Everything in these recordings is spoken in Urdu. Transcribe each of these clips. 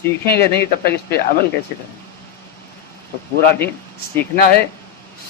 سیکھیں گے نہیں تب تک اس پہ عمل کیسے کریں گے؟ تو پورا دین سیکھنا ہے،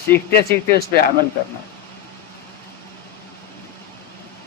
سیکھتے سیکھتے اس پہ عمل کرنا ہے۔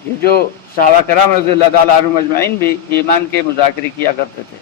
یہ جو صحابہ کرام رضی اللہ تعالیٰ عنہم اجمعین بھی ایمان کے مذاکرے کیا کرتے تھے۔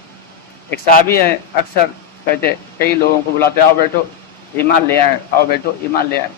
ایک صحابی ہیں، اکثر کہتے کئی لوگوں کو بلاتے آؤ بیٹھو ایمان لے آئیں، آؤ بیٹھو ایمان لے آئیں۔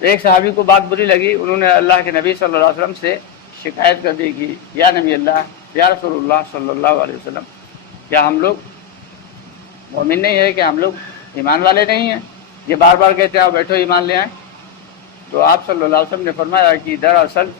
تو ایک صحابی کو بات بری لگی، انہوں نے اللہ کے نبی صلی اللہ علیہ وسلم سے شکایت کر دی کہ یا نبی اللہ، یا رسول اللہ صلی اللہ علیہ وسلم، کیا ہم لوگ مومن نہیں ہے، کہ ہم لوگ ایمان والے نہیں ہیں؟ یہ بار بار کہتے ہیں آؤ بیٹھو ایمان لے آئیں۔ تو آپ صلی اللہ علیہ وسلم نے فرمایا کہ دراصل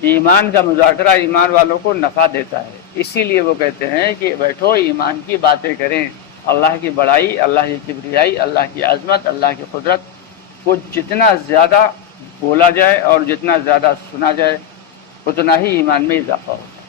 ایمان کا مذاکرہ ایمان والوں کو نفع دیتا ہے، اسی لیے وہ کہتے ہیں کہ بیٹھو ایمان کی باتیں کریں، اللہ کی بڑائی، اللہ کی کبریائی، اللہ کی عظمت، اللہ کی قدرت کو جتنا زیادہ بولا جائے اور جتنا زیادہ سنا جائے اتنا ہی ایمان میں اضافہ ہوتا ہے۔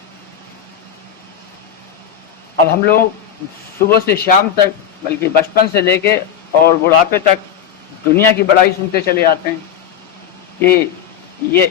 اب ہم لوگ صبح سے شام تک، بلکہ بچپن سے لے کے اور بڑھاپے تک دنیا کی بڑائی سنتے چلے آتے ہیں کہ یہ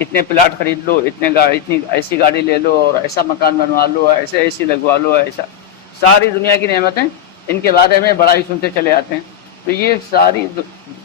اتنے پلاٹ خرید لو، اتنی ایسی گاڑی لے لو، اور ایسا مکان بنوا لو، ایسے اے سی لگوا لو، ایسا ساری دنیا کی نعمتیں ان کے بارے میں بڑائی سنتے چلے آتے ہیں۔ تو یہ ساری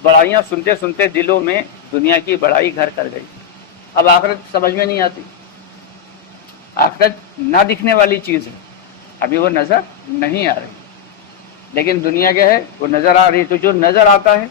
بڑائیاں سنتے سنتے دلوں میں دنیا کی بڑائی گھر کر گئی۔ اب آخرت سمجھ میں نہیں آتی، آخرت نہ دکھنے والی چیز ہے، ابھی وہ نظر نہیں آ رہی، لیکن دنیا کیا ہے وہ نظر آ رہی۔ تو جو نظر آتا ہے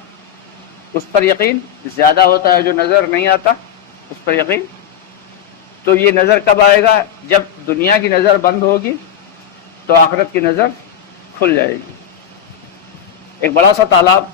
اس پر یقین زیادہ ہوتا ہے، جو نظر نہیں آتا اس پر یقین۔ تو یہ نظر کب آئے گا؟ جب دنیا کی نظر بند ہوگی تو آخرت کی نظر کھل جائے گی۔ ایک بڑا سا تالاب،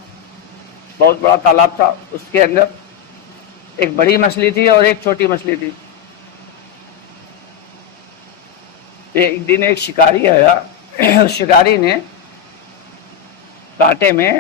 بہت بڑا تالاب تھا، اس کے اندر ایک بڑی مچھلی تھی اور ایک چھوٹی مچھلی تھی۔ ایک دن ایک شکاری آیا، اس شکاری نے کانٹے میں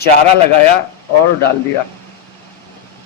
چارہ لگایا اور ڈال دیا۔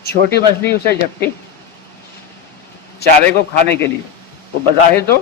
چھوٹی مچھلی اسے جھپٹی چارے کو کھانے کے لیے، وہ بظاہر تو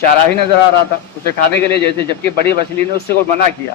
چارہ ہی نظر آ رہا تھا اسے کھانے کے لیے جیسے، جبکہ بڑی مچھلی نے اس سے کو منع کیا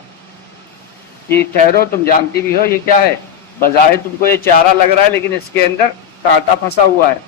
کہ ٹھہرو، تم جانتی بھی ہو یہ کیا ہے، بظاہر تم کو یہ چارہ لگ رہا ہے لیکن اس کے اندر کانٹا پھنسا ہوا ہے،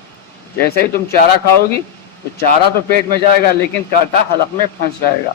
جیسے ہی تم چارہ کھاؤ گی تو چارہ تو پیٹ میں جائے گا لیکن کانٹا حلق میں پھنس جائے گا۔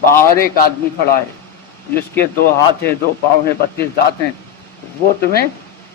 باہر ایک آدمی کھڑا ہے جس کے 2 ہاتھ ہیں، 2 پاؤں ہیں، 32 دانت ہیں، وہ تمہیں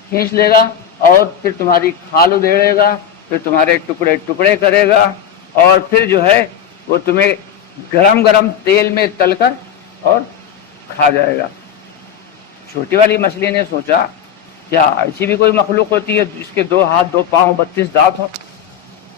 کھینچ لے گا اور پھر تمہاری کھال ادھیڑے گا، پھر تمہارے ٹکڑے ٹکڑے کرے گا، اور پھر جو ہے وہ تمہیں گرم گرم تیل میں تل کر اور کھا جائے گا۔ چھوٹی والی مچھلی نے سوچا کیا ایسی بھی کوئی مخلوق ہوتی ہے جس کے 2 ہاتھ، 2 پاؤں، 32 دانت ہوں؟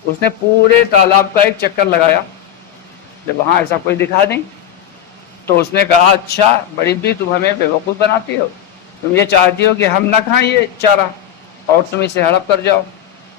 اس نے پورے تالاب کا ایک چکر لگایا، جب وہاں ایسا کوئی دکھا نہیں تو اس نے کہا اچھا بڑی بھی تم ہمیں بیوقوف بناتی ہو، تم یہ چاہتی ہو کہ ہم نہ کھائیں یہ چارہ اور تم اسے ہڑپ کر جاؤ،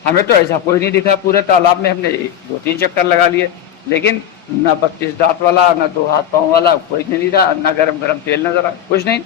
ہمیں تو ایسا کوئی نہیں دکھا، پورے تالاب میں ہم نے 2-3 چکر لگا لیے لیکن نہ 32 دانت والا، نہ 2 ہاتھ پاؤں والا کوئی نہیں تھا، نہ گرم گرم تیل نظر آیا، کچھ نہیں۔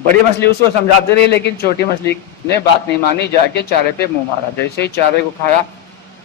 بڑی مچھلی اس کو سمجھاتی رہی لیکن چھوٹی مچھلی نے بات نہیں مانی، جا کے چارے پہ منہ مارا، جیسے ہی چارے کو کھایا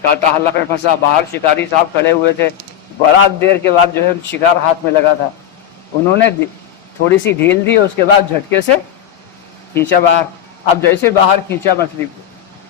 کانٹا حلق میں پھنسا۔ باہر شکاری صاحب کھڑے ہوئے تھے، بڑا دیر کے بعد جو ہے شکار ہاتھ میں لگا تھا، انہوں نے تھوڑی سی ڈھیل دی، اس کے بعد جھٹکے سے کھینچا باہر۔ اب جیسے باہر کھینچا مچھلی کو،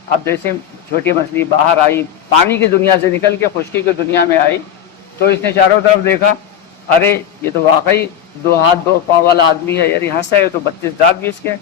اب جیسے چھوٹی مچھلی باہر آئی، پانی کی دنیا سے نکل کے خشکی کی دنیا میں آئی، تو اس نے چاروں طرف دیکھا، ارے یہ تو واقعی 2 ہاتھ 2 پاؤں والا آدمی ہے، یار یہاں سے ہے تو 32 دانت بھی اس کے،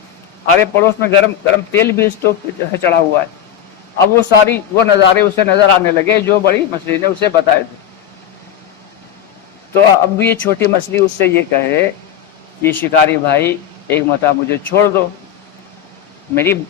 ارے پڑوس میں گرم گرم تیل بھی اسٹوو پہ چڑھا ہوا ہے۔ اب وہ نظارے اسے نظر آنے لگے جو بڑی مچھلی نے اسے بتائے تھے۔ تو اب یہ چھوٹی مچھلی اس سے یہ کہے کہ شکاری بھائی ایک مرتبہ مجھے چھوڑ دو،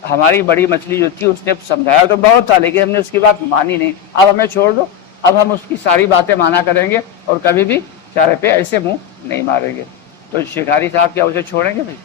ہماری بڑی مچھلی جو تھی اس نے سمجھایا تو بہت تھا لیکن ہم نے اس کی بات مانی نہیں، اب ہمیں چھوڑ دو، اب ہم اس کی ساری باتیں مانا کریں گے اور کبھی بھی چارے پہ ایسے منہ نہیں ماریں گے۔ تو شکاری صاحب کیا اسے چھوڑیں گے؟ بھائی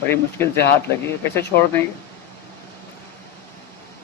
بڑی مشکل سے ہاتھ لگی ہے، کیسے چھوڑ دیں گے؟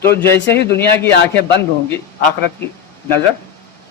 تو جیسے ہی دنیا کی آنکھیں بند ہوں گی آخرت کی نظر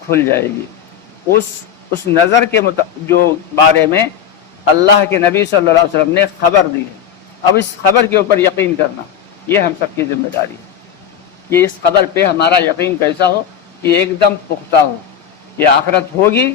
کھل جائے گی۔ اس نظر کے جو بارے میں اللہ کے نبی صلی اللہ علیہ وسلم نے خبر دی ہے، اب اس خبر کے اوپر یقین کرنا یہ ہم سب کی ذمہ داری ہے کہ اس خبر پہ ہمارا یقین کیسا ہو کہ ایک دم پختہ ہو کہ آخرت ہوگی،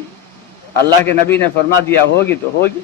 اللہ کے نبی نے فرما دیا ہوگی تو ہوگی،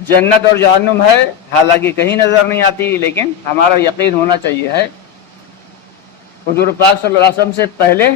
جنت اور جہنم ہے حالانکہ کہیں نظر نہیں آتی لیکن ہمارا یقین ہونا چاہیے ہے۔ حضور پاک صلی اللہ علیہ وسلم سے پہلے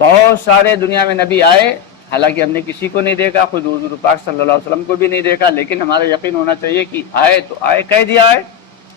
بہت سارے دنیا میں نبی آئے، حالانکہ ہم نے کسی کو نہیں دیکھا، خود حضور پاک صلی اللہ علیہ وسلم کو بھی نہیں دیکھا، لیکن ہمارا یقین ہونا چاہیے کہ آئے تو آئے، کہہ دیا آئے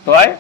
تو آئے۔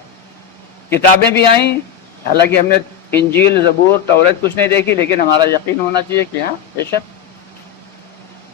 کتابیں بھی آئیں، حالانکہ ہم نے انجیل، زبور، توریت کچھ نہیں دیکھی، لیکن ہمارا یقین ہونا چاہیے کہ ہاں بے شک۔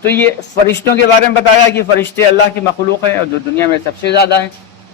تو یہ فرشتوں کے بارے میں بتایا کہ فرشتے اللہ کی مخلوق ہیں اور جو دنیا میں سب سے زیادہ ہیں،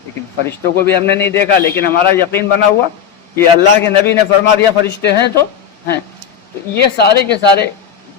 لیکن فرشتوں کو بھی ہم نے نہیں دیکھا، لیکن ہمارا یقین بنا ہوا کہ اللہ کے نبی نے فرما دیا فرشتے ہیں تو ہیں۔ تو یہ سارے کے سارے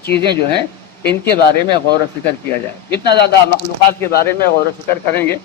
چیزیں جو ہیں ان کے بارے میں غور و فکر کیا جائے، جتنا زیادہ مخلوقات کے بارے میں غور و فکر کریں گے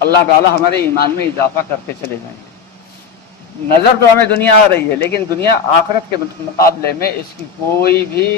اللہ تعالی ہمارے ایمان میں اضافہ کرتے چلے جائیں گے۔ نظر تو ہمیں دنیا آ رہی ہے، لیکن دنیا آخرت کے مقابلے میں اس کی کوئی بھی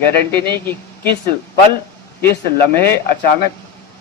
گارنٹی نہیں کہ کس پل، کس لمحے اچانک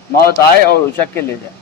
موت آئے اور اچک کے لے جائے۔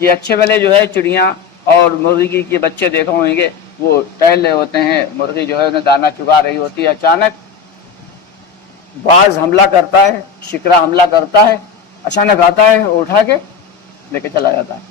یہ اچھے بھلے جو ہے چڑیاں اور مرغی کے بچے دیکھے ہوئیں گے، وہ ٹہل رہے ہوتے ہیں، مرغی جو ہے انہیں دانہ چگا رہی ہوتی ہے، اچانک باز حملہ کرتا ہے، شکرا حملہ کرتا ہے، اچانک آتا ہے اٹھا کے لے کے چلا جاتا ہے۔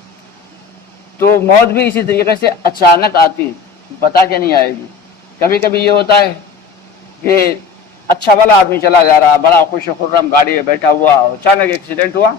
تو موت بھی اسی طریقے سے اچانک آتی ہے، بتا کے نہیں آئے گی۔ کبھی کبھی یہ ہوتا ہے کہ اچھا بھلا آدمی چلا جا رہا، بڑا خوش و خرم گاڑی میں بیٹھا ہوا، اچانک ایکسیڈنٹ ہوا۔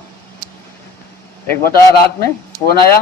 ایک بتایا رات میں فون آیا،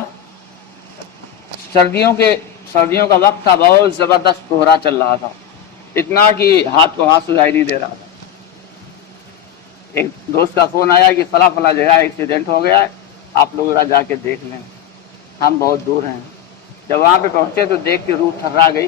سردیوں کا وقت تھا، بہت زبردست کوہرا چل رہا تھا، اتنا کہ ہاتھ کو ہاتھ سجائی نہیں دے رہا تھا۔ ایک دوست کا فون آیا کہ فلاں فلاں جگہ ایکسیڈنٹ ہو گیا ہے، آپ لوگ ذرا جا کے دیکھ لیں، ہم بہت دور ہیں۔ جب وہاں پہ پہنچے تو دیکھ کے روح تھرا گئی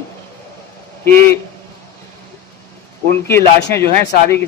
کہ ان کی لاشیں جو ہیں ساری،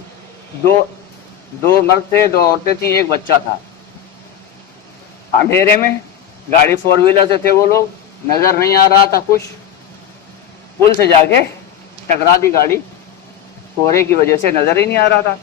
دو مرد تھے، 2 عورتیں تھیں، ایک بچہ تھا۔ اندھیرے میں گاڑی 4 ویلر سے تھے، وہ لوگ نظر نہیں آ رہا تھا کچھ، پل سے جا کے ٹکرا دی گاڑی، کوہرے کی وجہ سے نظر ہی نہیں آ رہا تھا،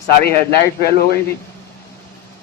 ساری ہیڈ لائٹ فیل ہو گئی تھی،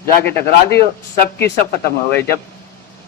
جا کے ٹکرا دی، سب کی سب ختم ہو گئی۔ جب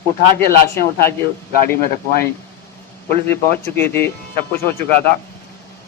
اٹھا کے لاشیں اٹھا کے گاڑی میں رکھوائیں، پولیس بھی پہنچ چکی تھی، سب کچھ ہو چکا تھا۔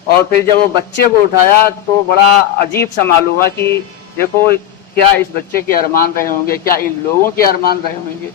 اور پھر جب وہ بچے کو اٹھایا تو بڑا عجیب سا معلوم ہوا کہ دیکھو کیا اس بچے کے ارمان رہے ہوں گے، کیا ان لوگوں کے ارمان رہے ہوں گے،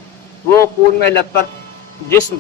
وہ خون میں لت پت جسم،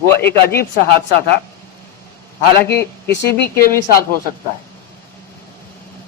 وہ ایک عجیب سا حادثہ تھا۔ حالانکہ کسی بھی کے بھی ساتھ ہو سکتا ہے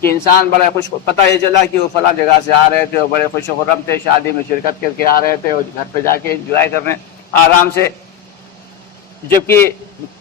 کہ انسان بڑا خوش، پتہ یہ چلا کہ وہ فلاں جگہ سے آ رہے تھے اور بڑے خوش و خرم تھے، شادی میں شرکت کر کے آ رہے تھے اور گھر پہ جا کے انجوائے کر رہے ہیں آرام سے، جبکہ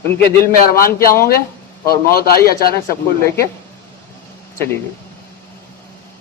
ان کے دل میں ارمان کیا ہوں گے، اور موت آئی اچانک سب کو لے کے چلی گئی۔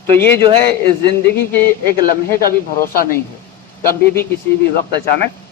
تو یہ جو ہے اس زندگی کے ایک لمحے کا بھی بھروسہ نہیں ہے، کبھی بھی کسی بھی وقت اچانک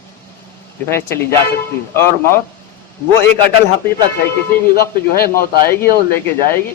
جو ہے چلی جا سکتی ہے، اور موت وہ ایک اٹل حقیقت ہے، کسی بھی وقت جو ہے موت آئے گی اور لے کے جائے گی،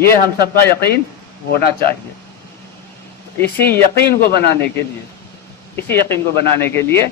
یہ ہم سب کا یقین ہونا چاہیے۔ اسی یقین کو بنانے کے لیے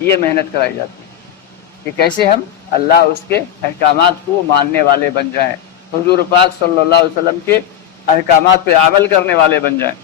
یہ محنت کرائی جاتی ہے کہ کیسے ہم اللہ اس کے احکامات کو ماننے والے بن جائیں، حضور پاک صلی اللہ علیہ وسلم کے احکامات پہ عمل کرنے والے بن جائیں۔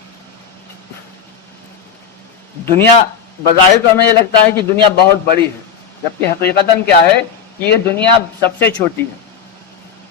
دنیا بظاہر تو ہمیں یہ لگتا ہے کہ دنیا بہت بڑی ہے، جبکہ حقیقتاً کیا ہے کہ یہ دنیا سب سے چھوٹی ہے۔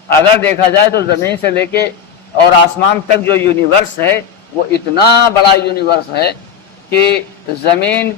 اگر دیکھا جائے تو زمین سے لے کے اور آسمان تک جو یونیورس ہے وہ اتنا بڑا یونیورس ہے کہ زمین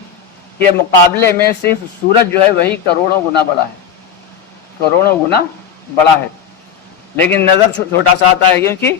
کے مقابلے میں صرف سورج جو ہے وہی کروڑوں گنا بڑا ہے، لیکن نظر چھوٹا سا آتا ہے کیونکہ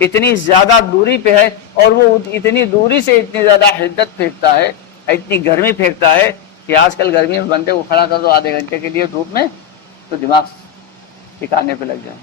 اتنی زیادہ دوری پہ ہے، اور وہ اتنی دوری سے اتنی زیادہ حدت پھینکتا ہے، اتنی گرمی پھینکتا ہے کہ آج کل گرمی میں بندے کو کھڑا کر دو آدھے گھنٹے کے لیے دھوپ میں تو دماغ ٹھکانے پہ لگ جائے۔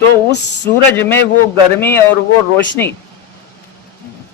تو اس سورج میں وہ گرمی اور وہ روشنی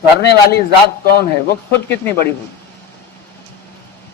کرنے والی ذات کون ہے، وہ خود کتنی بڑی ہوگی۔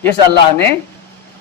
جس اللہ نے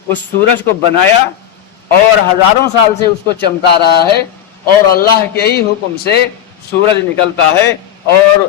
اس سورج کو بنایا اور ہزاروں سال سے اس کو چمکا رہا ہے، اور اللہ کے ہی حکم سے سورج نکلتا ہے اور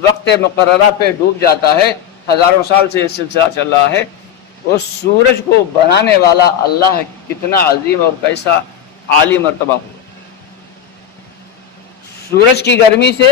وقت مقررہ پہ ڈوب جاتا ہے، ہزاروں سال سے یہ سلسلہ چل رہا ہے۔ اس سورج کو بنانے والا اللہ کتنا عظیم اور کیسا عالی مرتبہ ہوا۔ سورج کی گرمی سے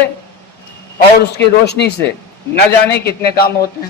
اور اس کی روشنی سے نہ جانے کتنے کام ہوتے ہیں،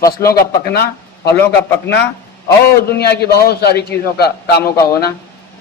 فصلوں کا پکنا، پھلوں کا پکنا، اور دنیا کی بہت ساری چیزوں کا کاموں کا ہونا،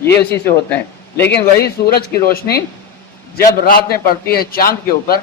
یہ اسی سے ہوتے ہیں۔ لیکن وہی سورج کی روشنی جب رات میں پڑتی ہے چاند کے اوپر،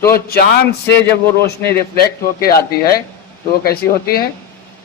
تو چاند سے جب وہ روشنی ریفلیکٹ ہو کے آتی ہے تو وہ کیسی ہوتی ہے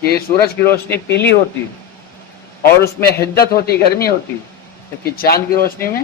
کہ سورج کی روشنی پیلی ہوتی ہے اور اس میں حدت ہوتی، گرمی ہوتی ہے، جبکہ چاند کی روشنی میں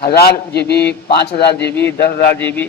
1000 GB, 5000 GB, 10,000 GB,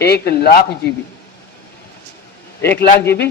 1,00,000 GB। 1,00,000 GB